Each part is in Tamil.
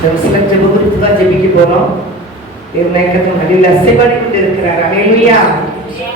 சில ஜெப குறித்து தான் ஜெபிக்க போறோம். தேவநாயகத்தின் வழியில் அசைவாடி கொண்டு இருக்கிறார். அல்லேலூயா.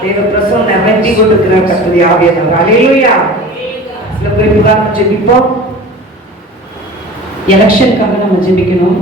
தேவ பிரசன்னம் நிறைஞ்சி கொண்டு இருக்கிறார். கர்த்தருடைய ஆவியானவர். அல்லேலூயா. சில குறிப்பு தான் ஜெபிப்போம். எலெக்ஷனுக்காக நம்ம ஜெபிக்கணும்.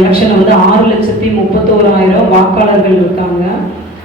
எலெக்ஷன் 6,31,000 வாக்காளர்கள் இருக்காங்க.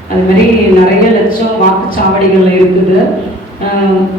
அது மாதிரி நிறைய லட்சம் வாக்குச்சாவடிகள் இருக்குது.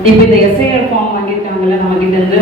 இப்போ இந்த எஸ்ஐஆர் ஃபார்ம் வாங்கியிருக்காங்கல்ல நம்மகிட்ட இருந்து,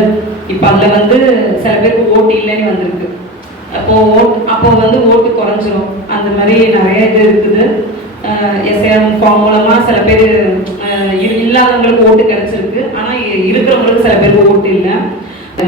இப்போ அதில் சில பேருக்கு ஓட்டு இல்லைன்னு வந்திருக்கு. அப்போ ஓட்டு குறைஞ்சிரும். அந்த மாதிரி நிறைய இது இருக்குது. எஸ்ஐஆர் ஃபார்ம் மூலமாக சில பேர் இல்லாதவங்களுக்கு ஓட்டு கிடைச்சிருக்கு. ஆனால் இருக்கிறவங்களுக்கு சில பேருக்கு ஓட்டு இல்லை.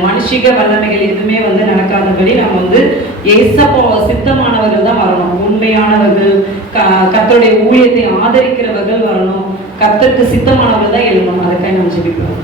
மனுஷிக வல்லமைகள் எதுவுமே நடக்காதபடி நம்ம ஏசப்பா சித்தமானவர்கள் தான் வரணும். உண்மையானவர்கள், கர்த்தருடைய ஊழியத்தை ஆதரிக்கிறவர்கள் வரணும். கர்த்தருக்கு சித்தமானவர்கள் தான் எழுதணும். அதுக்காக நம்ம ஜெபிக்கிறோம்.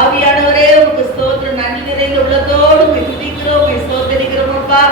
ஆவியானவரே உமக்கு ஸ்தோத்திரம். நன்றி நிறைந்த உள்ளத்தோடு துதிக்கிறோம், ஸ்தோத்திரிக்கிறோம். அப்பா,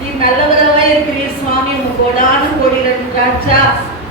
நீ நல்லவராய் இருக்கிறீர் சுவாமி. உமக்கு கோடான கோடி ராஜா.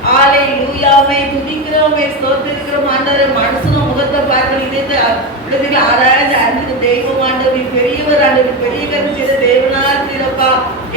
ஹல்லேலூயாவை துதிக்கிறோம், ஸ்தோத்திரிக்கிறோம். ஆண்டவரே, மனுஷனும் முகத்தை பார்க்க இதயத்தை ஆராய்ந்து அறிந்து தெய்வம் ஆண்டவர் பெரியவர், ஆண்டவர் பெரிய கருத்து செய்த தேவனா இருக்கிறப்பா.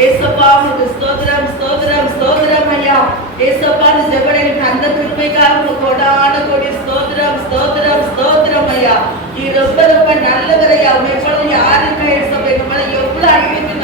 ஏசப்பா உமக்கு ஸ்தோத்திரம், ஸ்தோத்திரம், ஸ்தோத்திரம் ஐயா. ஏசப்பா இந்த செப்படைக்கு அந்த கிருபைக்காக உமக்கு கோடான கோடி ஸ்தோத்திரம், ஸ்தோத்திரம், ஸ்தோத்திரம் ஐயா. நீ ரொம்ப ரொம்ப நல்லவரையா. எப்பொழுது யாருக்கா ஏசப்பா நம்மள எவ்வளவு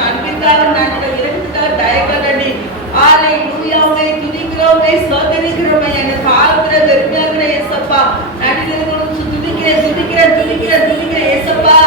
அன்பிற்காக நன்றி, இரண்டுக்காக தயக்கடி. ஹல்லேலூயாவை துதிக்கிறோம், ஸ்தோத்திரிக்கிறோம் ஐயா. என்ன காலத்துல வெறுமையாகிற ஏசப்பா நடிகர்களும் துதிக்கிறேன், துதிக்கிறேன், துதிக்கிறேன், துதிக்கிறேன் ஏசப்பா.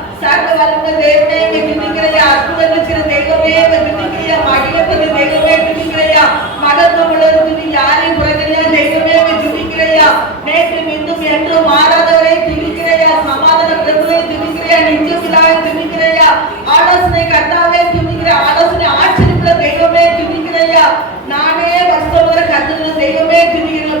சர்வ வல்லமை தேவனே துதிக்கிறையா. அற்புதங்கள் செய்த தெய்வமே துதிக்கிறையா. மகிழப்பது தெய்வமே துதிக்கிறையா. மகத்துவம் உள்ளது துதி, யாரையும் குறைக்கிறையா தெய்வமே துதிக்கிறையா. நேற்று மீண்டும் என்றும் மாறாதவரை துதிக்கிறையா. சமாதான பிரபுவை துதிக்கிறையா. நிச்சயமில்லாய் துதிக்கிறையா. ஆலோசனை கர்த்தாவே துதிக்கிறையா. ஆலோசனை ஆச்சரிப்புள்ள தெய்வமே துதிக்கிறையா. நானே பரிசுத்தப்படுகிற கர்த்தருடைய தெய்வமே துதிக்கிறீங்க.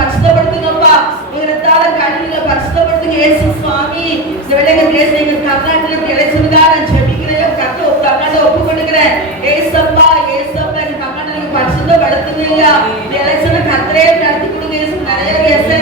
பரிசுத்தப்படுத்துங்கப்பா. உங்களால கண்ணில பரிசுத்தப்படுத்துங்க இயேசு சுவாமி. இந்த வேளையில தேசங்க கர்நாடகத்துல எலெக்ஷனுக்காக நான் ஜெபிக்கிறேன். கர்த்தர் கர்நாடக ஒப்பு கொடுக்கிறேன். ஏசப்பா, ஏசப்பா இந்த கர்நாடக பரிசுத்தப்படுத்துங்கய்யா. இந்த எலெக்ஷனை கர்த்தரே நடத்தி கொடுங்க. நிறைய எஸ்ஐ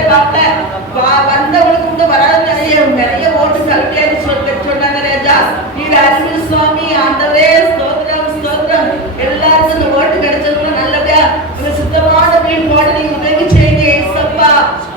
வந்தவங்களுக்கு வராது நிறைய ஓட்டு சலுகைன்னு சொன்னாங்க ராஜா. நீங்க அறிவு சுவாமி. ஆண்டவரே ஸ்தோத்திரம், ஸ்தோத்திரம். எல்லாருக்கும் இந்த ஓட்டு கிடைச்சவங்க நல்லபடியா உங்க சுத்தமான வீடு போட நீங்க உதவி செய்யுங்க ஏசப்பா.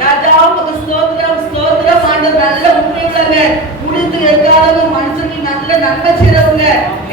ராஜா உங்க ஸ்தோத்திரம், ஸ்தோத்திரம். ஆண்டவர் நல்ல உண்மையுள்ளவங்க, முடித்து இருக்காதவங்க, மனுஷனுக்கு நல்ல நன்மை செய்றவங்க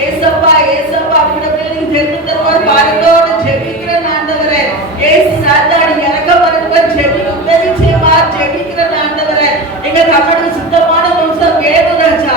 ஏசப்பா, ஏசப்பா. அப்படி நீங்க தெரிந்து தருவார் பாருங்களோட ஜெபிக்கிறேன் ஆண்டவரே. ஏசு ராஜா நீ இறக்க வரதுக்கு ஜெபி உதவி செய்வார். ஜெபிக்கிறேன் ஆண்டவரே. எங்க தமிழுக்கு சுத்தமான நிமிஷம் வேணும் ராஜா.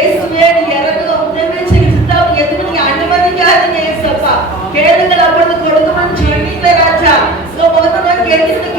ஏசுவே நீ இறங்க உதவி செய்ய சித்தம் எதுக்கு நீங்க அனுமதிக்காதீங்க ஏசப்பா. கேளுங்கள் அப்பொழுது கொடுக்கணும்னு சொன்னீங்க ராஜா.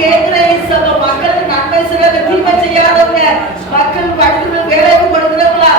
கேட்கிறேன் ஏசப்பா. மக்களுக்கு நன்மை செய்யறவங்க, தீமை செய்யாதவங்க, மக்கள் படிக்கிற வேலைக்கு கொடுக்குறவங்களா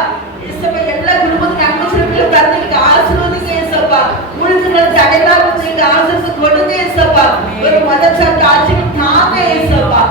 ஏசப்பா. எல்லா குடும்பத்துக்கு நன்மை செய்யறவங்க தந்தைக்கு ஆசீர்வதிங்க ஏசப்பா. முழுக்க தடையில்லாம நீங்க ஆசீர்வாதம் கொடுங்க ஏசப்பா. ஒரு மத சட்ட ஆட்சிக்கு நாம ஏசப்பா.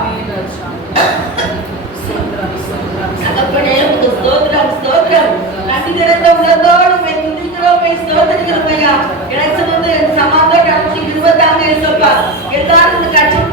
தகப்பனே உங்க ஸ்தோத்திரம், ஸ்தோத்திரம். நன்றி நிறைந்த உள்ளத்தோடு துதிக்கிறோம், ஸ்தோத்திரிக்கிறோம் ஐயா. எலெக்ஷன் சமாதானம் நடத்தி இருபத்தாங்க ஏசப்பா. எல்லாரும் இந்த கட்சிக்கு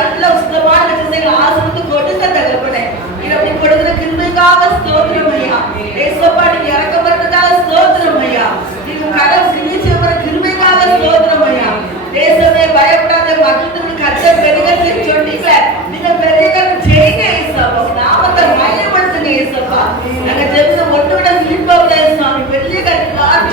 நல்ல சுத்தமான விஷயங்கள் ஆசிரியத்து கொடுக்க தகப்பனே. இது அப்படி கொடுக்கிற கிருபைக்காக ஸ்தோத்திரம் ஐயா. ஏசப்பா நீங்க இறக்கப்படுறதுக்காக ஸ்தோத்திரம் ஐயா. நீங்க கடல் கிழிச்சு வர கிருபைக்காக ஸ்தோத்திரம் ஐயா. தேசமே பயப்படாத, மகிழ்ந்து கர்த்தர் பெருக சொன்னீங்க. நீங்க பெருக செய்யுங்க ஏசப்பா. நாமத்தை மையப்படுத்துங்க ஏசப்பா. நாங்க ஜெபித்த ஒன்றுவிட வீழ்பவளே சுவாமி. பெரிய கருத்து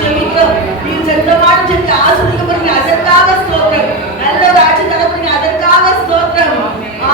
ஜெபிக்கிறோம். நீங்க சென்றமான ஜெபி ஆசிரியப்படுறீங்க. அதற்காக ஸ்தோத்திரம். நல்ல ஒரு ஆட்சி நடப்புறீங்க. அதற்காக ஸ்தோத்திரம்.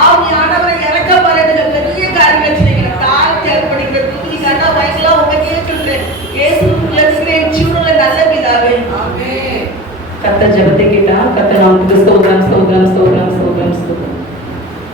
ஆவியானவரை இறக்க வரதுல பெரிய காரியங்கள் செய்யுங்க. தாழ்த்தி ஏற்படுகிற துதி கண்ணா வயசுலாம் உங்களுக்கே சொல்றேன். இயேசு ஜீவனுள்ள நல்ல பிதாவே ஆமென். கர்த்தர் ஜெபத்தை கேட்டார். கர்த்தர் நமக்கு ஸ்தோத்திரம், ஸ்தோத்திரம், ஸ்தோத்திரம், ஸ்தோத்திரம், ஸ்தோத்திரம்.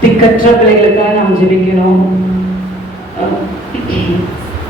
திக்கற்ற பிள்ளைகளுக்காக நாம் ஜெபிக்கணும்.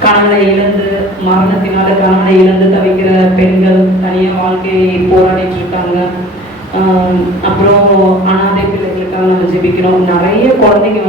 கணவனை இழந்து, மரணத்தினால கணவனை இழந்து தவிக்கிற பெண்கள் தனிய வாழ்க்கையை போராடிட்டு இருக்காங்க. அப்புறம் அனாதை பிள்ளைகளுக்காக நம்ம ஜெபிக்கணும். நிறைய குழந்தைங்க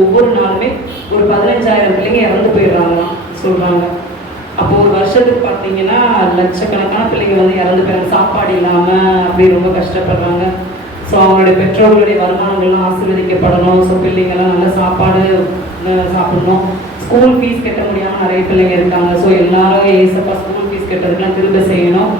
ஒவ்வொரு நாளுமே ஒரு 15,000 பிள்ளைங்க இறந்து போயிடுறாங்களாம் சொல்றாங்க. அப்போ ஒரு வருஷத்துக்கு பார்த்தீங்கன்னா லட்சக்கணக்கான பிள்ளைங்க வந்து இறந்து போயிறாங்க, சாப்பாடு இல்லாமல் அப்படி ரொம்ப கஷ்டப்படுறாங்க. ஸோ அவங்களுடைய பெற்றோர்களுடைய வருமானங்கள்லாம் ஆசீர்வதிக்கப்படணும். ஸோ பிள்ளைங்கள்லாம் நல்ல சாப்பாடு சாப்பிடணும். ஸ்கூல் ஃபீஸ் கட்ட முடியாமல் நிறைய பிள்ளைங்க இருக்காங்க. ஸோ எல்லாரும் ஏசப்பா ஸ்கூல் ஃபீஸ் கட்டுறதுக்குலாம் திரும்ப செய்யணும்.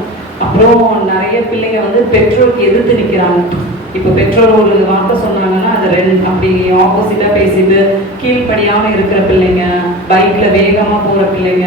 அப்புறம் நிறைய பிள்ளைங்க வந்து பெற்றோருக்கு எதிர்த்து நிற்கிறாங்க. இப்போ பெற்றோர் ஒரு வார்த்தை சொன்னாங்கன்னா அது அப்படி ஆப்போசிட்டாக பேசிட்டு கீழ்ப்படியாமல் இருக்கிற பிள்ளைங்க, பைக்கில் வேகமாக போகிற பிள்ளைங்க,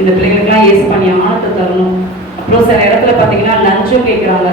இந்த பிள்ளைங்களுக்குலாம் ஏசப்பா ஞானத்தை தரணும். அப்புறம் சில இடத்துல பார்த்தீங்கன்னா லஞ்சும் கேட்குறாங்க.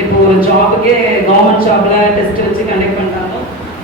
இப்போ ஒரு ஜாபுக்கே கவர்மெண்ட் ஜாபில் டெஸ்ட் வச்சு கண்டக்ட் பண்ணுறாங்க.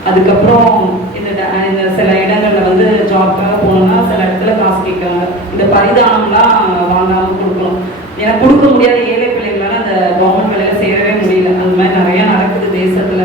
அதுக்கப்புறம் இந்த சில இடங்களில் வந்து ஜாப்காக போனோம்னா சில இடத்துல காசு கேட்குறாங்க. இந்த பரிதானம்லாம் வாங்காமல் கொடுக்கணும். ஏன்னா கொடுக்க முடியாத ஏழை பிள்ளைங்களால அந்த கவர்மெண்ட் வேலையை சேரவே முடியல. அந்த மாதிரி நிறையா நடக்குது தேசத்தில்.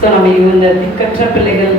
ஸோ நம்ம இந்த திக்கற்ற பிள்ளைகள்,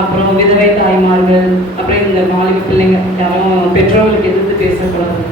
அப்புறம் விதவை தாய்மார்கள், அப்புறம் இந்த வாலிப பிள்ளைங்க யாரும் பெற்றோர்களுக்கு எதிர்த்து பேசக்கூடாது.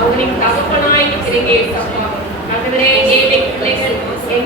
அவங்களின் தகப்பனாய் இருக்கிறீங்க. ஏழை பிள்ளைகள்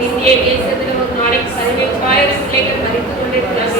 இந்திய தேசத்தில் ஒரு நாளைக்கு 15,000 பிள்ளைகள் மறித்து கொண்டிருக்கிறாங்க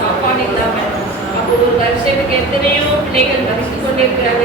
சாப்பாடு இல்லாமல். அப்போ ஒரு வருஷத்துக்கு எத்தனையோ பிள்ளைகள் மறித்து கொண்டிருக்கிறாங்க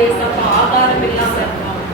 ஆகாரம் இல்லாமல்.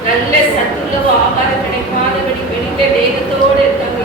நல்ல சத்துள்ள ஆகாரம் கிடைக்காதபடி வெளியில வேகத்தோடு இருக்காங்க.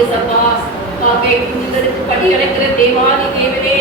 ஏசப்பா குஞ்சுகளுக்கு படியடைக்கிற தேவாதி தேவனே,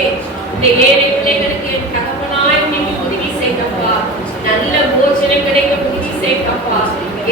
இந்த ஏழை பிள்ளைகளுக்கு என் தகப்பனாய் நீங்க உதவி செய்யப்பா. நல்ல போஜனை கிடைக்க உதவி செய்யப்பா.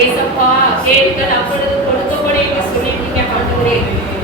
ஏசப்பா கேள்விகள் அப்பொழுது கொடுக்கப்படும் சொல்லிட்டீங்க ஆண்டவரே.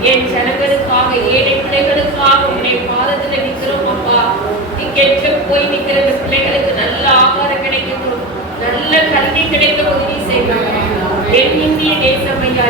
என் ஜனங்களுக்காக ஏழை பிள்ளைகளுக்காக உன்னை பாதத்துல நிற்கிறோம் அப்பா. நீங்க போய் நிற்கிற இந்த பிள்ளைகளுக்கு நல்ல ஆகாரம் கிடைக்கணும், நல்ல கல்வி கிடைக்க உதவி செய்யலாம். என் இந்திய தேசம் ஐயா,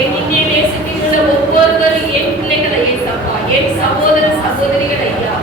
என் இந்திய தேசத்தில் உள்ள ஒவ்வொருவரும் என் பிள்ளைகளை ஏசப்பா, என் சகோதர சகோதரிகள் ஐயா,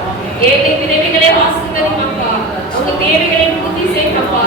ஏழை விதவைகளை ஆசீர்வதிப்பா. அவங்க தேவைகளை பூர்த்தி செய்யப்பா.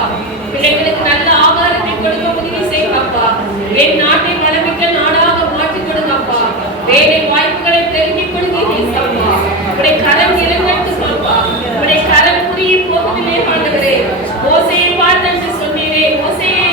பிள்ளைகளுக்கு நல்ல ஆகாரத்தை கொடுக்க உதவி செய்யப்பா. என் நாட்டை வளமிக்க நாடாக மாற்றி கொடுங்கப்பா. வேலை வாய்ப்புகளை தெரிவிக் கொடுங்க ஏசப்பா. உடைய கரம் இறங்கட்டுமாப்பா. உடைய கரம் புரிய போவதில்லை ஆண்டவரே. மோசேயை பார்த்து சொன்னீரே, மோசேயே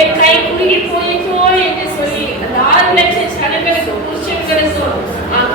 என் கை குறுகி போயிட்டோ என்று சொல்லி அந்த 6 லட்சம் ஜனங்களுக்கு புருஷன்களுக்கும்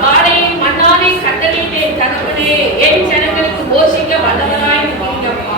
காலையை மண்ணானை கட்டளையிட்டேன் தகவனே. என் ஜனங்களுக்கு போஷிக்க வல்லவராய் இருக்கீங்கப்பா.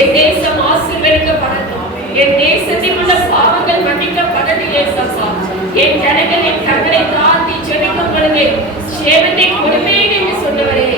என் தேசம் ஆசீர்வதிக்கப்படட்டும். என் தேசத்தில் உள்ள பாவங்கள் மன்னிக்கப்படட்டும் ஏசப்பா. என் ஜனங்களின் கண்களை தாழ்த்தி ஜெபிக்கும் பொழுது சேவத்தை கொடுப்பேன் என்று சொன்னவரே,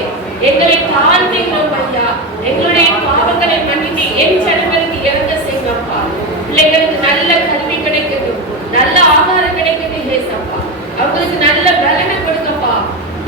எங்களை தாழ்த்துகிறோம் ஐயா. எங்களுடைய பாவங்களை மன்னித்து என் ஜனங்களுக்கு இறங்க செய்யப்பா. பிள்ளைகளுக்கு நல்ல கல்வி கிடைக்கட்டும், நல்ல ஆகாரம் கிடைக்கட்டும் ஏசப்பா. அவங்களுக்கு நல்ல பலனை கொடுக்கப்பா,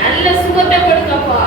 நல்ல சுகத்தை கொடுக்கப்பா.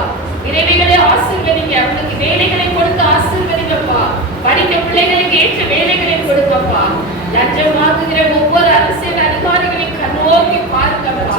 இறைவைகளை ஆசீர்வதிங்க. அவங்களுக்கு வேலைகளை கொடுத்து ஆசீர்வதிங்கப்பா. படித்த பிள்ளைகளுக்கு ஏற்ற வேலைகளை கொடுக்கப்பா. லஞ்சம் வாங்குகிற ஒவ்வொரு அரசியல் அதிகாரிகளையும் கண்ணோக்கி பார்க்கப்பா.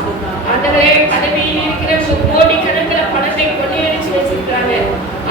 ஆண்டவரே, பதவியில் இருக்கிற கோடிக்கணக்கில் பணத்தை கொள்ளையடிச்சு வச்சிருக்கிறாங்க.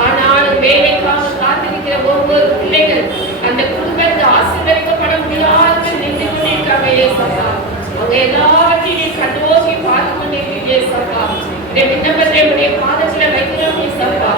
ஆனாலும் வேலைக்காக காத்திருக்கிற ஒவ்வொரு பிள்ளைகள் அந்த குடும்பத்தை ஆசீர்வதிக்கப்பட முடியாது நின்று கொண்டிருக்காங்க ஏசப்பா. அவங்க எல்லாவற்றையும் கண்ணோக்கி பார்த்து கொண்டிருக்கீங்க ஏசப்பா. விண்ணப்பத்தை பாதத்தில் வைக்கிறோம் ஏசப்பா.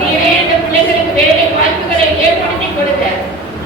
நீரே இந்த பிள்ளைகளுக்கு வேலை வாய்ப்புகளை ஏற்படுத்தி கொடுக்க,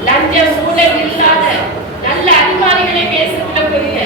லஞ்சம் ஊழல் இல்லாத நல்ல அதிகாரிகளை தேசத்துல கொடுக்க,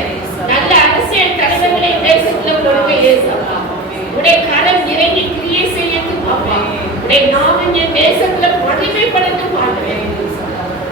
நல்ல அரசியல் தலைவர்களை தேசத்துல கொடுக்க ஏசப்பா. உடைய கரம் இறங்கி கிரியை செய்யட்டும் அப்பா. உடைய நாமம் என் தேசத்துல மகிமைப்படுத்தும் ஆண்டவரே.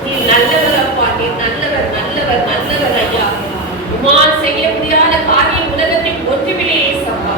நீ நல்லவர் அப்பா, நீ நல்லவர் நல்லவர் நல்லவர் ஐயா. உமால் செய்ய முடியாத காரியம் உலகத்தில் ஒன்றுமில்லை ஏசப்பா.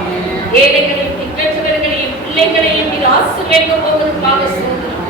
ஏழைகளையும் திக்கற்றவர்களையும் பிள்ளைகளையும் நீர் ஆசீர்வதிக்க போவதற்காக சொல்கிறோம்.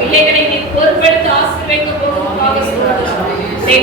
பிள்ளைகளை நீ பொறுப்பெடுத்து ஆசீர்வதிக்க போவதற்காக சொல்கிறோம்.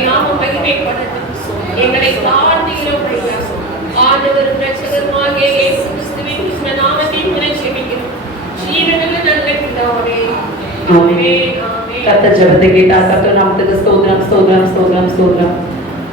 நாம மகிமைப்படட்டும். எங்களை தாழ்த்துகிறோம் ஐயா. ஆண்டவரும் இரட்சகருமாகிய இயேசு கிறிஸ்துவின் நாமத்தில் முறை ஜெபிக்கிறோம். ஜீவனுள்ள நல்ல பிதாவே. ஆமென் ஆமென். கர்த்தர் ஜெபத்தை கேட்டார். கர்த்தர் நாமத்துக்கு ஸ்தோத்திரம் ஸ்தோத்திரம் ஸ்தோத்திரம் ஸ்தோத்திரம்.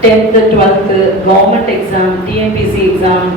10th 12th government exam, TNPSC exam,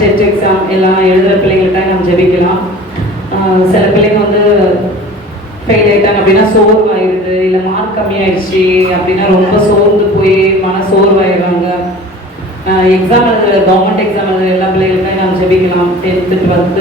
TET exam எல்லாம் எழுதுகிற பிள்ளைங்களுக்காக நம்ம ஜெபிக்கலாம். சில பிள்ளைங்க வந்து ஃபெயில் ஆகிட்டாங்க அப்படின்னா சோர்வாயிடுது, இல்லை மார்க் கம்மியாயிடுச்சு அப்படின்னா ரொம்ப சோர்ந்து போய் மன சோர்வாயிடுறாங்க. எக்ஸாம் எழுதுகிற கவர்மெண்ட் எக்ஸாம் எழுதுகிற எல்லா பிள்ளைகளுக்கும் அதுக்காக நாம் ஜெபிக்கலாம். 10th 12th.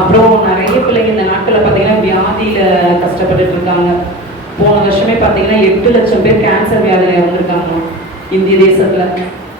அப்புறம் நிறைய பிள்ளைங்க இந்த நாட்களில் பார்த்தீங்கன்னா வியாதியில் கஷ்டப்பட்டுட்டு இருக்காங்க. போன வருஷமே பார்த்தீங்கன்னா 8 லட்சம் பேர் கேன்சர் வியாதியில் இறந்துருக்காங்க இந்திய தேசத்தில்.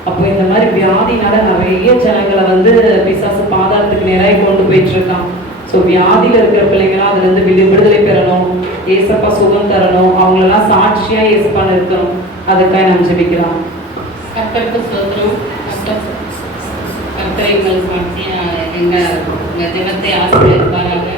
அப்போ இந்த மாதிரி வியாதினால நிறைய ஜனங்களை வந்து பிசாசு பாதாளத்துக்கு நேராக கொண்டு போயிட்டு இருக்கான். ஸோ வியாதியில் இருக்கிற பிள்ளைங்களாம் அதுலேருந்து விடுதலை பெறணும், ஏசப்பா சுகம் தரணும், அவங்களெல்லாம் சாட்சியாக ஏசப்பா நிறுத்தணும். அதுக்காக நாம் ஜெபிக்கலாம். கர்த்தருக்கு ஸ்தோத்திரம். கர்த்தர் எங்கள் சாட்சியாக எங்கள் ஜெபத்தை ஆசீர்வதிப்பாராக.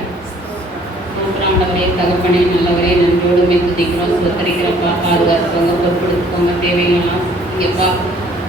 ஆண்டவரே, தகப்பனே, நல்லவரே, நன்றியோடு துதிக்கிறோம், சுத்தரிக்கிறப்பா, பாதுகாத்துக்கோங்க, பொறுப்படுத்திக்கோங்க, தேவைகள்லாம் இங்கேப்பா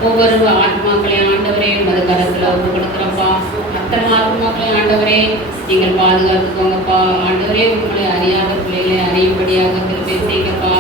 ஒவ்வொரு ஆத்மாக்களையும் ஆண்டவரே மது கரத்தில் ஒப்பு கொடுக்குறப்பா. அத்தனை ஆத்மாக்களையும் ஆண்டவரே நீங்கள் பாதுகாத்துக்கோங்கப்பா. ஆண்டவரே, உங்களை அறியாத பிள்ளைகளை அறியும்படியாக திருப்பி செய்யப்பா.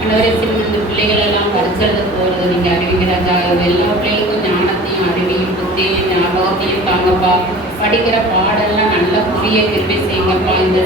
ஆண்டவரே, சின்ன பிள்ளைகள் எல்லாம் பரிசெழுத போகிறது நீங்கள் அறிவிக்கிறாங்க. எல்லா பிள்ளைகளுக்கும் ஞானத்தையும் அறிவையும் புத்தியையும் ஞாபகத்தையும் தாங்கப்பா. படிக்கிற பாடெல்லாம் நல்லா புரிய திருப்பி செய்யுங்கப்பா. இந்த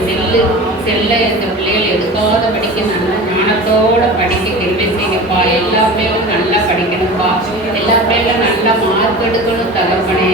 செல்ல இந்த பிள்ளைகள் எடுக்காத படிக்க நல்லா ஞானத்தோடு படிக்க திருப்பி செய்யுங்கப்பா. எல்லா பிள்ளைகளும் நல்லா படிக்கணும்ப்பா. எல்லா பிள்ளைகளும் நல்லா மார்க் எடுக்கணும் தகப்பனே.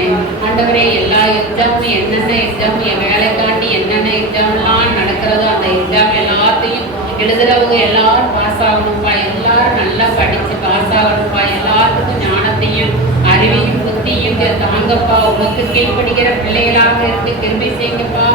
ஆண்டவரே, எல்லா எக்ஸாமும் என்னென்ன எக்ஸாம் வேலைக்காண்டி என்னென்ன எக்ஸாம்லாம் நடக்கிறதோ அந்த எக்ஸாம் எல்லாத்தையும் எழுதுறவங்க எல்லாரும் பாஸ் ஆகணும்ப்பா. எல்லாரும் நல்லா படித்து பாஸ் ஆகணும்ப்பா. எல்லாத்துக்கும் ஞானத்தையும் அறிவையும் புத்தியும் தாங்கப்பா. உங்களுக்கு கீழ்படுகிற பிள்ளைகளாக இருந்து கிருபை செய்யுங்கப்பா.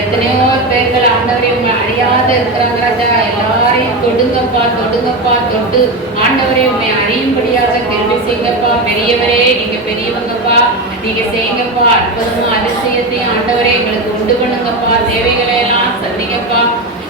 எத்தனையோ பேர்கள் ஆண்டவரை உண்மை அறியாத இருக்கிறாங்க ராஜா. எல்லாரையும் தொடுங்கப்பா, தொடுங்கப்பா, தொட்டு ஆண்டவரை உண்மை அறியும்படியாக கிருபை செய்யுங்கப்பா. பெரியவரே, நீங்க பெரியவங்கப்பா, நீங்க செய்யுங்கப்பா. அற்புதமும் அதிசயத்தையும் ஆண்டவரே எங்களுக்கு உண்டு பண்ணுங்கப்பா. தேவைகளை எல்லாம் சந்திங்கப்பா.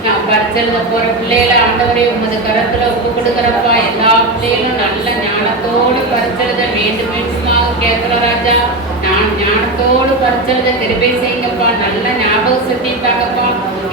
நான் பரிசெழுத போற பிள்ளைகளை ஆண்டவரே உமது கரத்துல ஒப்பு கொடுக்குறப்பா. எல்லா பிள்ளைகளும் நல்ல ஞானத்தோடு பரிசெழுத வேண்டும் வேண்டுமாக கேட்கிற ராஜா. நான் ஞானத்தோடு பரிசெழுத கிருபை செய்யுங்கப்பா. நல்ல ஞாபக சக்தி தாங்கப்பா.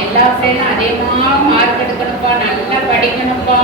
எல்லா பிள்ளைகளும் அதிகமாக மார்க் எடுக்கணும்ப்பா. நல்லா படிக்கணும்ப்பா.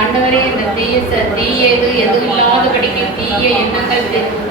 ஆண்டவரே, இந்த தீய எதுவும் இல்லாத படிக்க தீய எண்ணங்கள்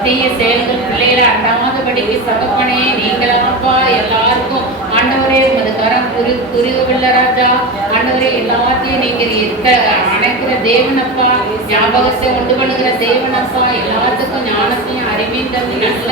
தீய செயல்கள் பிள்ளைகளை அண்டாதபடிக்கு சகப்பனே நீங்களாப்பா. எல்லாருக்கும் ஆண்டவரே உமது கரம் குறுகவில்லை ராஜா. ஆண்டவரே, எல்லாத்தையும் நீங்க அணைக்கிற தேவனப்பா. ஞாபகத்தை உண்டு பண்ணுகிற தேவனப்பா. எல்லாத்துக்கும் ஞானத்தையும் அறிவையும் தந்து நல்ல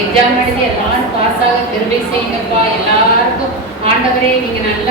எக்ஸாம் எழுதி எல்லாரும் பாஸ் ஆக கிருபை செய்யுங்கப்பா. எல்லாருக்கும் ஆண்டவரே நீங்க நல்ல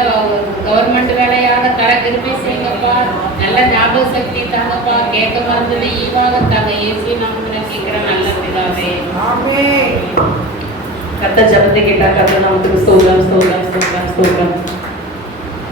கவர்மெண்ட் வேலையாக தர கிருபை செய்யுங்கப்பா. நல்ல ஞாபக சக்தி தாங்கப்பா. கேட்க மறந்தது ஈவாக தாங்க. இயேசு நாமத்துல கேட்கிற நல்ல பிதாவே, ஆமென். கர்த்தர் ஜெபத்தை கேட்டா கர்த்தர் நமக்கு ஸ்தோத்திரம், ஸ்தோத்திரம், ஸ்தோத்திரம், ஸ்தோத்திரம்.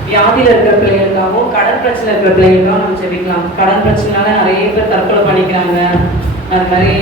வியாதியில் இருக்கிற பிள்ளைகளுக்காகவும் கடன் பிரச்சனை இருக்கிற பிள்ளைகளுக்காகவும் நம்ம ஜெபிக்கலாம். கடன் பிரச்சனைனால நிறைய பேர் தற்கொலை பண்ணிக்கிறாங்க. அது மாதிரி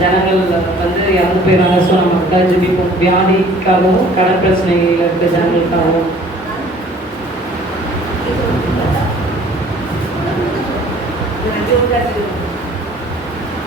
ஜனங்கள் வந்து இறந்து போயிடுறாங்க. ஸோ நம்ம அதுக்காக ஜெபிப்போம். வியாதிக்காகவும் கடன் பிரச்சனையில் இருக்கிற ஜனங்களுக்காகவும்.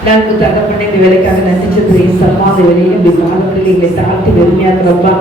நான்கு தகப்பனை இந்த வேலைக்காக நன்றிச்சதுரைய சமாத வேலையில் இப்படி பாதத்தில் எங்களை தாழ்த்தி வெறுமையாக்குறப்பா.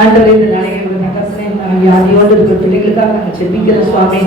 ஆண்டவரே, இந்த நாளைக்கு தகப்பனை வியாதியோடு இருக்கிற பிள்ளைகளுக்காக நாங்கள் செபிக்கிற சுவாமி.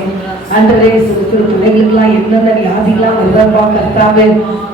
ஆண்டவரே, இருக்கிற பிள்ளைகளுக்கெல்லாம் என்னென்ன வியாதிகளாம் வருதப்பா கர்த்தாவே.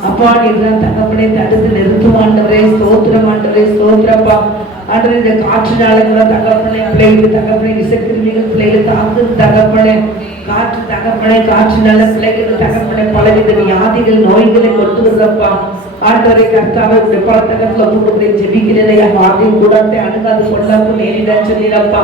அப்பா, நீங்களாம் தகப்பனை தடுத்து நிறுத்துமாண்டவரே. ஸ்தோத்திரம் ஆண்டவரே, ஸ்தோத்திரப்பா. ஆண்டவரே, இந்த காற்று நாளங்களாம் தகப்பனை பிள்ளைகளுக்கு தகப்பனை விசக்கிருமிகள் பிள்ளைகளுக்கு தாக்குது தகப்பனை. காற்று தகப்பனை காற்றுனால பிள்ளைகளுக்கு தகப்பனை பலவித வியாதிகள் நோய்களை கொண்டு வருதப்பா. ஆண்டவரை கர்த்தாவை பலத்தகத்துல ஒப்புக்கொண்டு ஜெபிக்கிறேன். வாதை கூடத்தை அணுகாது பொல்லாப்பு நேரிடான்னு சொல்லிடப்பா.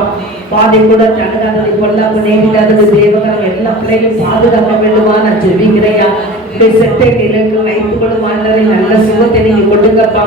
வாதை கூடத்தை அணுகாததை பொல்லாப்பு நேரிடாதது தேவகரம் எல்லா பிள்ளைகளும் பாதுகாக்க வேண்டுமா நான் ஜெபிக்கிறேயா. செட்டை நிலைக்கு வைத்துக் கொள்ளுமாண்டவரை நல்ல சுகத்தை நீங்க கொடுங்கப்பா.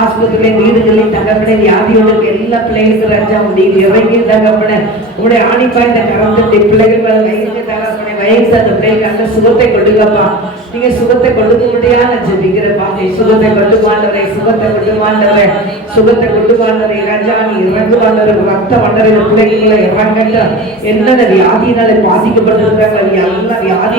ஆஸ்பத்திரியில வீடுகளில் தகப்பனை வியாதியோடு எல்லா பிள்ளைகளுக்கு ராஜா நீங்க இறங்கி தகப்பனை உங்களுடைய ஆணிப்பா இந்த கரத்தை பிள்ளைகள் மேல வைத்து தகப்பனை வயசு அந்த பிள்ளைகளுக்கு நல்ல சுகத்தை கொடுங்கப்பா. நீங்க சுகத்தை கொடுக்க முடியா நான் ஜெபிக்கிறப்பா. சுகத்தை கொண்டு மாண்டவரை, சுகத்தை கொண்டு மாண்டவரை, சுகத்தை கொண்டு மாண்டவரை ராஜா. நீ இறங்கு மாண்டவரை, ரத்த மாண்டவரை இந்த பிள்ளைகளை இறங்கட்ட. என்னென்ன வியாதியினால பாதிக்கப்பட்டிருக்கிறாங்க எல்லாம் வியாதி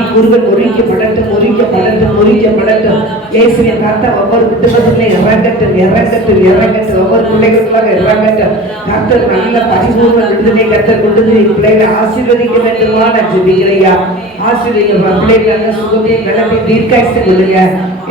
குருவன் முறிக்கப்படட்டும், முறிக்கப்படட்டும், முறிக்கப்படட்டும். இயேசுவின் கர்த்தா ஒவ்வொரு குடும்பத்திலே இறங்கட்டும், இறங்கட்டும், இறங்கட்டும். ஒவ்வொரு பிள்ளைகளுக்காக இறங்கட்டும். கர்த்தர் நல்ல பரிபூர்ண விடுதலை கர்த்தர் கொண்டு பிள்ளைகளை ஆசீர்வதிக்க வேண்டுமா நான் ஜெபிக்கிறையா. ஆசீர்வதிங்க பிள்ளைகள் நல்ல சுகத்தையும் வெள்ளத்தையும் தீர்க்காய்ச்சி கொடுங்க.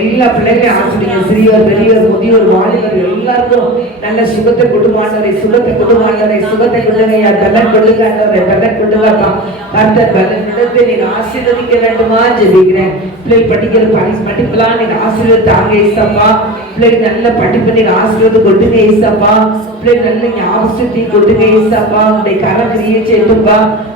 எல்லா பிள்ளைகளையும் ஆசிரியங்க. சிறியோர் பெரியோர் முதியோர் வாலிபர் எல்லாருக்கும் நல்ல சுகத்தை கொடுமாண்டவரை, சுகத்தை கொடுமாண்டவரை, சுகத்தை கொடுங்கய்யா. பலன் கொடுங்க ஆண்டவரே, பலன் கொடுங்கப்பா. கர்த்தர் பலன் இடத்தை நீங்க ஆசீர்வதிக்க வேண்டுமா ஜெபிக்கிறேன். பிள்ளைகள் படிக்கிற படிப்புலாம் நீங்க ஆசீர்வதித்தாங்க ஏசப்பா. பிள்ளைகள் நல்ல படிப்பு நீங்க ஆசீர்வாதம் கொடுங்க ஏசப்பா. பிள்ளைகள் நல்ல ஞாபகத்தை கொடுங்க ஏசப்பா. உங்களுடைய கரக்கிரியை செய்துப்பா.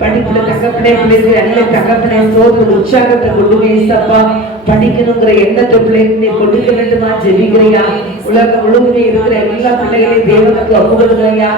படிப்புல தகப்பனே, பிள்ளைகள் நல்ல தகப்பனே சோதனை உற்சாகத்தை கொடுங்க ஏசப்பா. படிக்கணுங்கிற எண்ணத்தை பிள்ளைகள் நீ கொடுக்க வேண்டுமா ஜெபிக்கிறையா. உலகம் முழுவதுமே இருக்கிற எல்லா பிள்ளைகளையும் தேவனுக்கு ஒப்புக்கொடுங்கய்யா.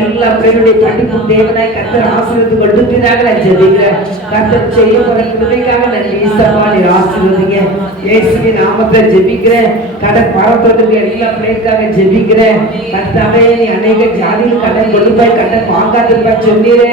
எல்லா பிள்ளைகளுடைய படிப்பு தேவனாய் கர்த்தர் ஆசீர்வாதம் கொடுக்கிறாங்க. நான் ஜெபிக்கிறேன். கர்த்தர் செய்ய போற கிருபைக்காக நன்றி ஏசப்பா. நீர் ஆசீர்வதிங்க. இயேசுவின் நாமத்தை ஜெபிக்கிறேன். கடன் பாரத்தோடு எல்லா பிள்ளைகளுக்காக ஜெபிக்கிறேன். கர்த்தாவே, நீ அநேக ஜாதியில் கடன் கொடுப்பாய், கடன் வாங்காதிருப்பாய் சொன்னீரே.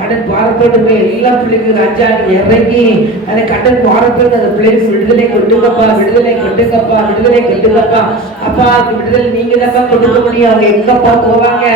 கடன் பாரத்தோடு எல்லா பிள்ளைகளும் ராஜா இறங்கி அந்த கடன் பாரத்தோடு அந்த பிள்ளைகளுக்கு விடுதலை கொண்டுங்கப்பா, விடுதலை கொண்டுங்கப்பா, விடுதலை கொண்டுங்கப்பா. அப்பா, விடுதலை நீங்க தான் கொடுக்க முடியும். அவங்க எங்கப்பா போவாங்க?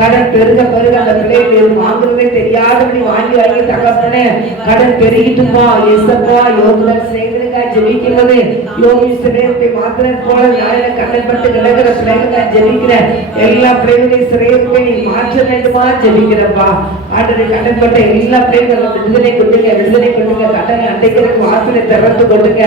கடன் பெருக பெருக அந்த பிள்ளைகள் வாங்குறதே தெரியாதபடி வாங்கி வாங்கி தகப்பனே கடன் பெருகிட்டுப்பா. எசப்பா, யோகுலர் செய்திருக்கா ஜெபிக்கிறது. யோகீஸ்வரத்தை மாத்திரம் போல நாளில கடன் பட்டு கிடக்கிற பிள்ளைகள் ஜெபிக்கிறேன். எல்லா பிள்ளைகளையும் சிறையை நீ மாற்ற வேண்டுமா ஜெபிக்கிறப்பா. ஆண்டு கடன் பட்ட எல்லா பிள்ளைகளும் விடுதலை கொடுங்க, விடுதலை கொடுங்க. கடன் அடைக்கிறதுக்கு வாசலை திறந்து கொடுங்க.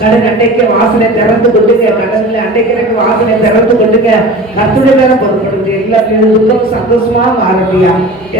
கடன் அடைக்க வாசலை திறந்து கொடுங்க. கடன்ல அடைக்கிறதுக்கு வாசலை திறந்து கொடுங்க. கர்த்தருடைய பேரை பொறுப்படுங்க. எல்லா பேரும் துக்கம் சந்தோஷமா மாறட்டியா.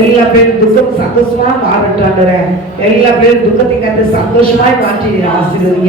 எல்லா பேரும் துக்கம் சந்தோஷமா மாறட்டாங்க. எல்லா பேரும் துக்கத்தை கத்து சந்தோஷமாய் மாற்றி ஆசீர்வதிங்க.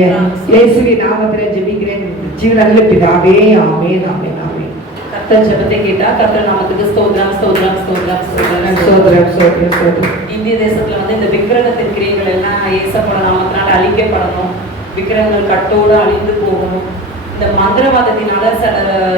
இயேசுவின் நாமத்திலே ஜெபிக்கிறேன் ஜீவனுள்ள பிதாவே. ஆமென், ஆமென், ஆமென். கர்த்தர் ஜெபத்தை கேட்டா கர்த்தர் நாமத்துக்கு ஸ்தோத்திரம், ஸ்தோத்திரம், ஸ்தோத்திரம், ஸ்தோத்திரம், சோதரம், சோதரம், சோதரம். இந்திய தேசத்துல வந்து இந்த விக்கிரகத்தின் கிரியைகள் எல்லாம் இயேசப்பட நாமத்தினால அழிக்கப்படணும். விக்கிரகங்கள் கட்டோடு அழிந்து போகணும். இந்த மந்திரவாதத்தினால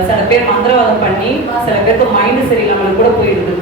சில பேர் மந்திரவாதம் பண்ணி சில பேருக்கு மைண்டு சரியில்லாமல் கூட போயிடுது.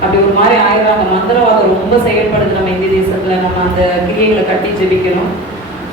அப்படி ஒரு மாதிரி ஆயிரம் மந்திரவாதம் ரொம்ப செயல்படுது நம்ம இந்திய தேசத்துல. நம்ம அந்த கிரியைகளை கட்டி ஜெபிக்கணும்.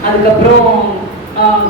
அதுக்கப்புறம்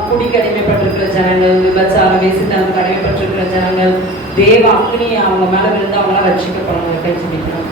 குடிக்கு அடிமைப்பட்டிருக்கிற ஜனங்கள், விபச்சாரம் வேசித்தனத்துக்கு அடிமைப்பட்டிருக்கிற ஜனங்கள், தேவ அக்னி அவங்க மேல விழுந்து அவங்களாம் ரட்சிக்கப்படணும். கை ஜெபிக்கணும்.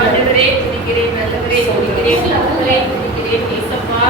ஆண்டவரே துதிக்கிறேன், நல்லவரே துதிக்கிறேன், நல்லவரே துதிக்கிறேன், இயேசப்பா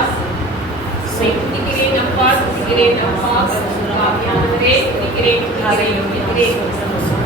துதிக்கிறேன், அப்பா துதிக்கிறேன், அப்பா ஆவியானவரே துதிக்கிறேன், துதிக்கிறேன், துதிக்கிறேன்.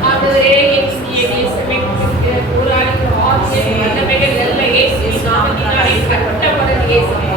ஆண்டவரே இந்திய தேசமே குறித்து போராடுகிற ஆவியின் வல்லமைகள் எல்லாம் இயேசுவின் நாமத்தினாலே கட்டப்படுது. இயேசுவே,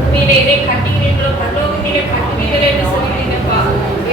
உண்மையிலே எதை கட்டுகிறீர்களோ பரலோகத்திலே கட்டுவீர்கள் என்று சொல்கிறீங்கப்பா.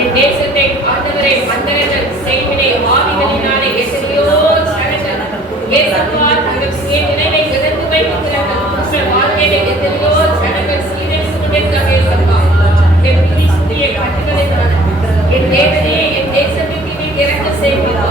என் தேசத்தை ஆண்டவரே மந்திரங்கள் செய்வினை ஆவிகளினாலே எத்தனையோ சடங்கள் இயேசுவா தங்களுடைய நினைவை எதற்கு வைக்கிறார்கள். உங்கள் வாழ்க்கையிலே எத்தனையோ சடங்கள் சீரழிந்து கொண்டிருக்கிறார்கள். இயேசுவா, என் கிறிஸ்துவிய கட்டுகளினால என் தேவனே என் தேசத்திற்கு நீ இறங்க செய்வீர்களா.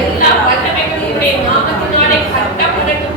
எல்லா வல்லமைகளும் உடைய நாமத்தினாலே கட்டப்படட்டும்.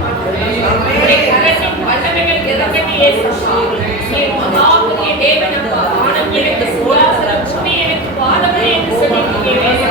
உடைய கரத்தின் வல்லமைகள் இறங்கட்டும். இயேசுவா, நீ மகாபுரிய தேவனப்பா. ஆனந்த எனக்கு சுவாசனம் சுமி எனக்கு பாதமே என்று சொல்லியிருக்கிறேன்.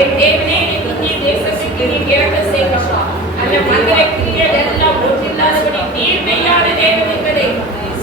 என் தேவனே இந்திய தேசத்திற்கு நீ இறங்க செய்வீர்களா. அந்த மந்திர கிரியைகள் எல்லாம் ஒன்றில்லாதபடி நீர்மையான தேவன் என்பதை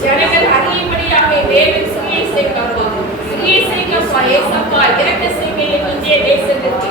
ஜனங்கள் அறியும்படியாக தேவன் சிறிய செய்வீர்களா. சிறிய செய்வீங்கப்பா. ஏசப்பா இறக்க செய்வீங்க இந்திய தேசத்திற்கு.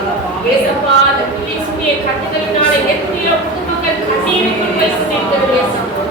ஏசப்பா அந்த புலிசுடைய கட்டுதலினால எத்தனையோ குடும்பங்கள் கண்ணீருக்குள் போய் சிந்திக்கிறது. ஏசப்பா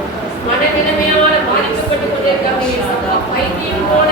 மனநிலைமையால பாதிக்கப்பட்டுக் கொண்டிருக்காங்க. ஏசப்பா பைத்தியம் போல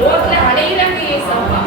ரோட்ல அடையிறாங்க. ஏசப்பா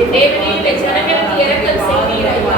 என் தேவனே இந்த ஜனங்களுக்கு இரக்கம் செய்வீரையா.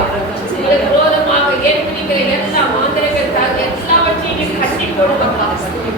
உங்களுக்கு விரோதமாக ஏற்படுகிற எல்லா மாந்திரங்கள் எல்லாவற்றையும் கட்டி போடுங்கப்பா,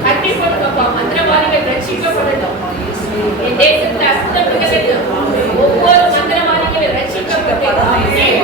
கட்டி போடுங்கப்பா. மந்திரவாதிகள் ரட்சிக்கப்படட்டும். என் தேசத்துல அசுத்தம் ஒவ்வொரு மந்திரவாதிகளும் ரட்சிக்கப்பட்டு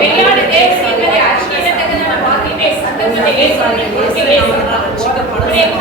வெளியான தேசம் என்பதை அறிக்கையிடத்தக்க நம்ம பார்த்துட்டே சந்தர்ப்பத்தை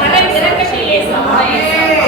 கடல் இறக்கத்தை ஏசப்பா,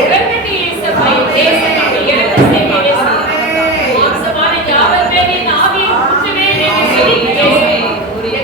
இறக்கத்தை ஏசப்பா. என் தேசத்தை இறக்க செய்ய மாம்சமான யாவர் பேரின் ஆவியை ஊற்றவே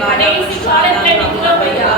கடைசி காலத்துல நிற்கிறோம் ஐயா.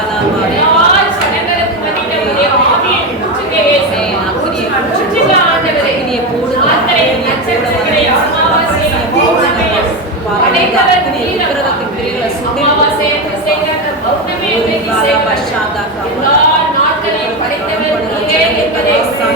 எல்லா ஜனங்களுக்கு மனிதனுடைய ஆவியை ஊற்றுங்க ஏசப்பா. ஊற்றுங்க ஆண்டவரே. ஆத்தரை நட்சத்திரங்களை அமாவாசை படைத்தவர் நீலம் அமாவாசை என்று செய்கிற பௌர்ணமி என்று செய்கிற எல்லா நாட்களையும் படைத்தவர் நீரே என்பதை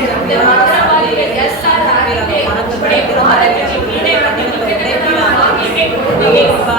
இந்த மந்திரவாதிகள் எல்லாரும் அறிந்து உடைய பாதத்தை கீழே வந்து நிற்கிறதற்கான ஆவியை கொடுத்து ஏசப்பா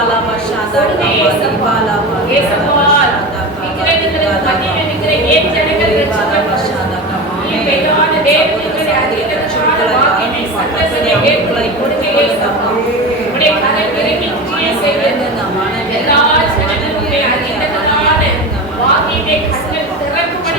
விக்கிரகங்களுக்கு மத்தியில் இருக்கிற ஏன் ஜனங்கள் ரட்சிக்கப்பட்டார்கள். நீ பெரியான தேவன் என்பதை அறிந்ததற்கான வாக்கை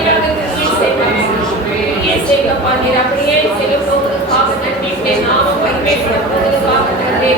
அப்படியாக கிரியை செய்யப்பா. நீர் அப்படியே செய்ய போவதற்காக நன்றி. உடைய நாமம் மகிமைப்பட போவதற்காக நன்றி.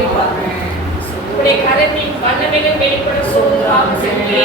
உடைய கரத்தில் வல்லமைகள் வெளிப்பட போவதற்காக நன்றி.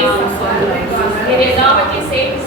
நீர் எல்லாவற்றையும் செய்து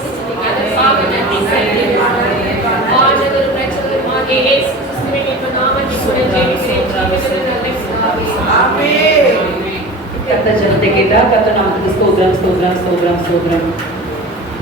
அதற்காக நன்றி செலுத்துகிறேன். ஆண்டவர் இரட்சகருமாகிய இயேசு கிறிஸ்துவின் இன்ப நாமத்தில் கூட ஜெபிக்கிறேன். நல்ல பிதாவே. ஆமென். கர்த்தர் ஜெபத்தை கேட்டா கர்த்தர் நமக்கு ஸ்தோத்திரம் ஸ்தோத்திரம் ஸ்தோத்திரம் ஸ்தோத்திரம்.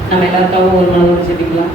நம்ம எல்லாருக்காகவும் ஒரு மனதோடு ஜெபிக்கலாம்.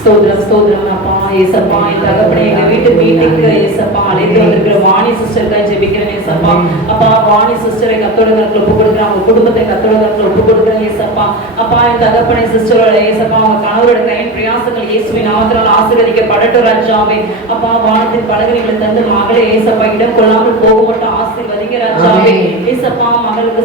ஸ்தோத்திரம் ஸ்தோத்திரம் அப்பா ஏசப்பா. என் தகப்பனே எங்க வீட்டுக்கு ஏசப்பா அழைத்து வந்திருக்கிற வாணி சிஸ்டருக்காக ஜெபிக்கிறேன் ஏசப்பா. அப்பா வாணி சிஸ்டரை கத்தோட கருத்துல ஒப்பு கொடுக்குறேன். அவங்க குடும்பத்தை கத்தோட கருத்துல ஒப்பு கொடுக்குறேன் ஏசப்பா. அப்பா என் தகப்பனே சிஸ்டரோட ஏசப்பா அவங்க கணவரோட கையின் பிரயாசங்கள் இயேசுவின் நாமத்தினால் ஆசீர்வதிக்கப்படட்டும் ராஜாவே. அப்பா வானத்தின் பலகணிகளை தந்து மகளே ஏசப்பா இடம் கொள்ளாமல் போக மட்டும் ஆசீர்வதிங்க ராஜாவே. ஏசப்பா மகளுக்கு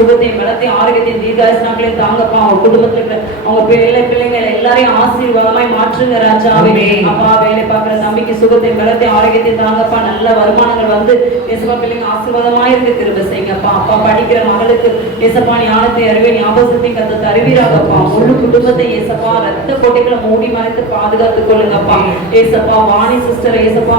சுகத்தையும் பலத்தையும் ஆரோக்கியத்தையும் தீர்காயுஷ்ணங்களையும் தாங்கப்பா. அவங்க குடும்பத்துல இருக்கிற அவங்க பிள்ளைங்களை எல்லாரையும் ஆசீர்வாதமாய் மாற்றுங்க ராஜாவே. அப்பா வேலை பார்க்கிற தம்பிக்கு சுகத்தை பலத்தை ஆரோக்கியத்தை தாங்கப்பா. நல்ல வருமானங்கள் வந்து ஏசப்பா பிள்ளைங்க ஆசீர்வாதமாய் இருக்கு கிருபை செய்யுங்கப்பா. அப்பா படிக்கிற மகளுக்கு ஏசப்பா ஞானத்தை அறிவே ஞாபகத்தை கத்த தருவீராகப்பா. முழு குடும்பத்தை ஏசப்பா ரத்த கோட்டைகளை மூடி மறைத்து பாதுகாத்துக் கொள்ளுங்கப்பா. ஏசப்பா வாணி சிஸ்டர் ஏசப்பா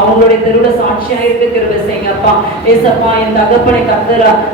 அவங்களுடைய தெருவுல சாட்சியா இருக்கு கிருபை செய்யுங்கப்பா. ஏசப்பா என் தகப்பனை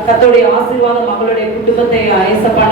கத்தோடைய ஆசீர்வாதம் மகளுடைய குடும்பத்தை ஏசப்பா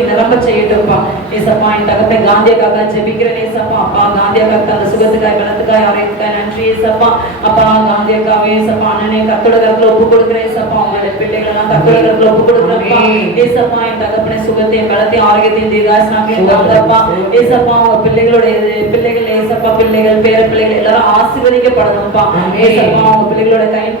நிரம்ப செய்யட்டும்ப்பா. ஏசப்பா என் தகப்பனை காந்தியக்காக ஜெபிக்கிறேன் ஏசப்பா. அப்பா காந்தியக்காக அந்த சுகத்துக்காய் பலத்துக்காய் ஆரோக்கியத்துக்காய் நன்றி ஏசப்பா. அப்பா காந்தியக்காவே ஏசப்பா அண்ணனே கத்தோட கருத்துல ஒப்பு கொடுக்குறேன் ஏசப்பா. அவங்களுடைய பிள்ளைகள் எல்லாம் கத்தோட கருத்துல ஒப்பு கொடுக்குறேன்ப்பா. ஏசப்பா என் தகப்பனை சுகத்தையும் பலத்தையும் ஆரோக்கியத்தையும் தீர்காயுஷ்ணங்களையும் தாங்கப்பா. ஏசப்பா அவங்க பிள்ளைகளுடைய பிள்ளைகள் ஏசப்பா பிள்ளைகள் பேர பிள்ளைகள் எல்லாரும் ஆசீர்வதிக்கப்படணும்ப்பா. ஏசப்பா அவங்க பிள்ளைகளோட கையின்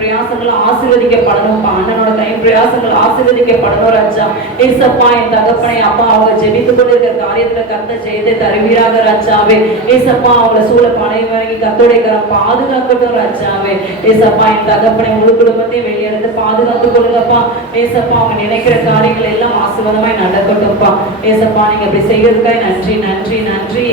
பிரயாசங்கள் ஆசீர்வதிக்கப்படணும்ப்பா. அண்ணனோட கையின் பிரயாசங்கள் ஆசீர்வதிக்கப்படணும் ராஜா. ஏசப்பா என் தகப்பனை அப்பா அவங்க ஜெபித்துக் கொண்டிருக்கிற காரியத்துல கர்த்த ஜெயத்தை தருவீராக ராஜாவே. ஏசப்பா அவங்கள சூழ பனை வரைக்கி கத்தோடைய கரம் பாதுகாக்கட்டும் ராஜாவே. ஏசப்பா என் தகப்பனை முழு குடும்பத்தையும் வெளியெடுத்து பாதுகாத்துக் கொள்ளுங்கப்பா. ஏசப்பா அவங்க நினைக்கிற காரியங்கள் எல்லாம் ஆசீர்வாதமாய் நடக்கட்டும்ப்பா. ஏசப்பா நீங்க அப்படி செய்யறதுக்காக நன்றி நன்றி நன்றி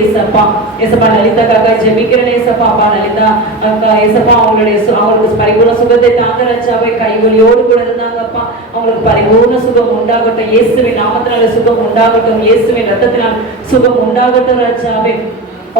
ஏசப்பா. ஏசப்பா லலிதாக்காக ஜெபிக்கிறேன் ஏசப்பா. அப்பா லலிதா அக்கா ஏசப்பா அவங்களுக்கு பரிபூர்ண சுகத்தை தாங்க ராஜாவே. கைவலியோடு கூட இருந்தாங்கப்பா. அவங்களுக்கு பரிபூர்ண சுகம் உண்டாகட்டும். இயேசுவின் நாமத்தினால சுகம் உண்டாகட்டும். இயேசுவின் ரத்தத்தினால் சுகம் உண்டாகட்டும் ராஜாவே.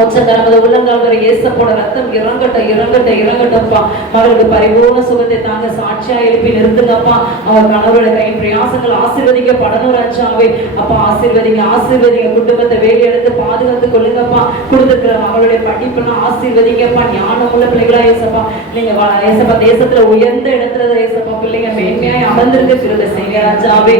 உச்சந்தரமது உள்ளங்கால் வரை இயேசப்போட ரத்தம் இறங்கட்டும் இறங்கட்டும் இறங்கட்டும்ப்பா. மகளுக்கு பரிபூர்ண சுகத்தை தாங்க சாட்சியா எழுப்பி நிறுத்துங்கப்பா. அவங்க கணவரோட கையின் பிரயாசங்கள் ஆசீர்வதிக்கப்படணும் ராஜாவே. அப்பா ஆசீர்வதிங்க ஆசீர்வதிங்க. குடும்பத்தை வேலை எடுத்து பாதுகாத்துக் கொள்ளுங்கப்பா. கொடுத்துருக்கிற மகளுடைய படிப்பெல்லாம் ஆசீர்வதிங்கப்பா. ஞானம் உள்ள பிள்ளைகளா ஏசப்பா நீங்க ஏசப்பா தேசத்துல உயர்ந்த இடத்துல ஏசப்பா பிள்ளைங்க மேன்மையாய் அமர்ந்திருக்க கிருபை செய்யுங்க ராஜாவே.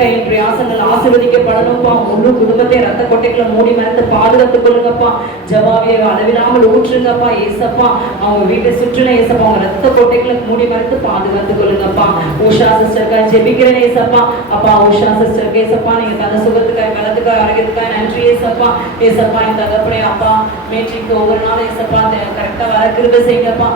கையின் பிரயாசங்கள் ஆசீர்வதிக்கப்படணும்ப்பா. முழு குடும்பத்தை ரத்த கொட்டைகளை மூடி மறைத்து பாதுகாத்துக் கொள்ளுங்கப்பா. ஜவாவியை அளவிடாமல் ஊற்றுங்கப்பா ஏசப்பா. அவங்க வீட்டை சுற்றின ஏசப்பா அவங்க ரத்த கோட்டைகளை மூடி மறைத்து பாதுகாத்துக் கொள்ளுங்கப்பா. உஷா சிஸ்டருக்காக ஜெபிக்கிறேன் ஏசப்பா. அப்பா உஷா சிஸ்டருக்கு ஏசப்பா நீங்க தந்த சுகத்துக்காய் பலத்துக்காய் ஆரோக்கியத்துக்காய் நன்றி ஏசப்பா. ஏசப்பா இந்த தகப்பனே அப்பா மேட்ரிக்கு ஒவ்வொரு நாளும் ஏசப்பா கரெக்டா வர கிருபை செய்யுங்கப்பா.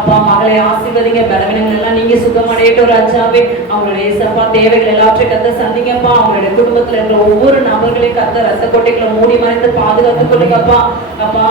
அப்பா மகளை ஆசீர்வதிங்க. பலவீனங்கள் எல்லாம் நீங்க சுகமடையட்டும் ராஜாவே. அவங்களுடைய ஏசப்பா தேவைகள் எல்லாற்றையும் கத்த சந்திங்கப்பா. அவங்களுடைய குடும்பத்துல இருக்கிற ஒவ்வொரு நபர்களையும் கத்த ரத்த கோட்டைகளை மூடி மறைத்து பாதுகாத்துக் கொள்ளுங்கப்பா. அப்பா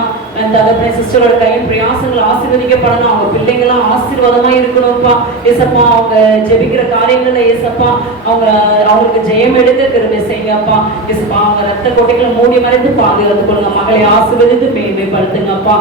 தகப்பனை சிஸ்டரோட கையின் பிரயாசங்கள் ஆசீர்வதிக்கப்படணும். அவங்க பிள்ளைங்களாம் ஆசீர்வாதமா இருக்கணும்ப்பா. ஏசப்பா அவங்க ஜெபிக்கிற காரியங்கள்ல ஏசப்பா அவங்களுக்கு ஜெயம் எடுக்க கிருபை செய்யுங்கப்பா. ஏசப்பா அவங்க ரத்த கோட்டைகளை மூடி மறைத்து பாதுகாத்துக் கொள்ளுங்க. மகளை ஆசீர்வதித்து மேன்மைப்படுத்துங்கப்பா.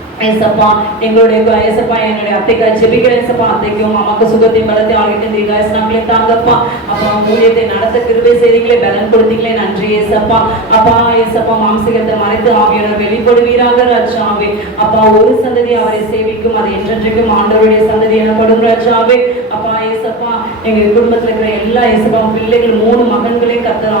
ஏசப்பா எங்களுடைய ஏசப்பா என்னுடைய அத்தைக்கா ஜெபிக்கிறேன் ஏசப்பா. அத்தைக்கும் அம்மாக்கு சுகத்தையும் பலத்தையும் ஆகிட்டு தீர்காயுஷ்ணங்களையும் தாங்கப்பா. அப்பா ஊழியத்தை நடத்த கிருபை செய்தீங்களே பலன் கொடுத்தீங்களே நன்றி ஏசப்பா. அப்பா ஏசப்பா மாம்சீகத்தை மறைத்து ஆவியானவர் வெளிப்படுவீராக ராஜாவே. அப்பா ஒரு சந்ததி அவரை சேவிக்கும் அது என்றென்றைக்கும் ஆண்டவருடைய சந்ததி எனப்படும் ராஜாவே. அப்பா ஏசப்பா எங்க குடும்பத்துல இருக்கிற எல்லா ஏசப்பா பிள்ளைகள் 3 மகன்களே கர்த்தர்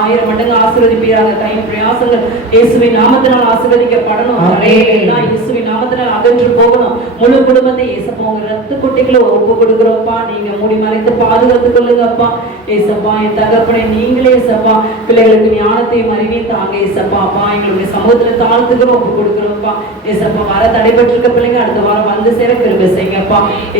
1000 மடங்கு ஆசீர்வதிப்பீராக. கையின் பிரயாசங்கள் இயேசுவின் நாமத்தினால் ஆசீர்வதிக்கப்படணும். எல்லாம் இயேசுவின் நாமத்தினால் அகன்று போகணும். முழு குடும்பத்தை ஏசப்பா உங்க ரத்த குட்டிகளை ஒப்பு கொடுக்குறோம்ப்பா. நீங்க மூடி மறைத்து பாதுகாத்துக் கொள்ளுங்கப்பா. ஏசப்பா என் தகப்பனை நீங்களே ஏசப்பா பிள்ளைகளுக்கு ஞானத்தையும் அறிவையும் தாங்க ஏசப்பா. அப்பா எங்களுடைய சமூகத்துல தாழ்த்துக்கிறோம் ஒப்பு கொடுக்குறோம்ப்பா. ஏசப்பா வர தடைபட்டிருக்க பிள்ளைங்க அடுத்த வாரம் வந்து சேர கிருபை செய்யுங்கப்பா.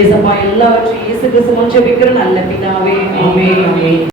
ஏசப்பா எல்லாவற்றையும் இயேசு கிறிஸ்து ஜெபிக்கிற நல்ல பிதாவே ஆமென்.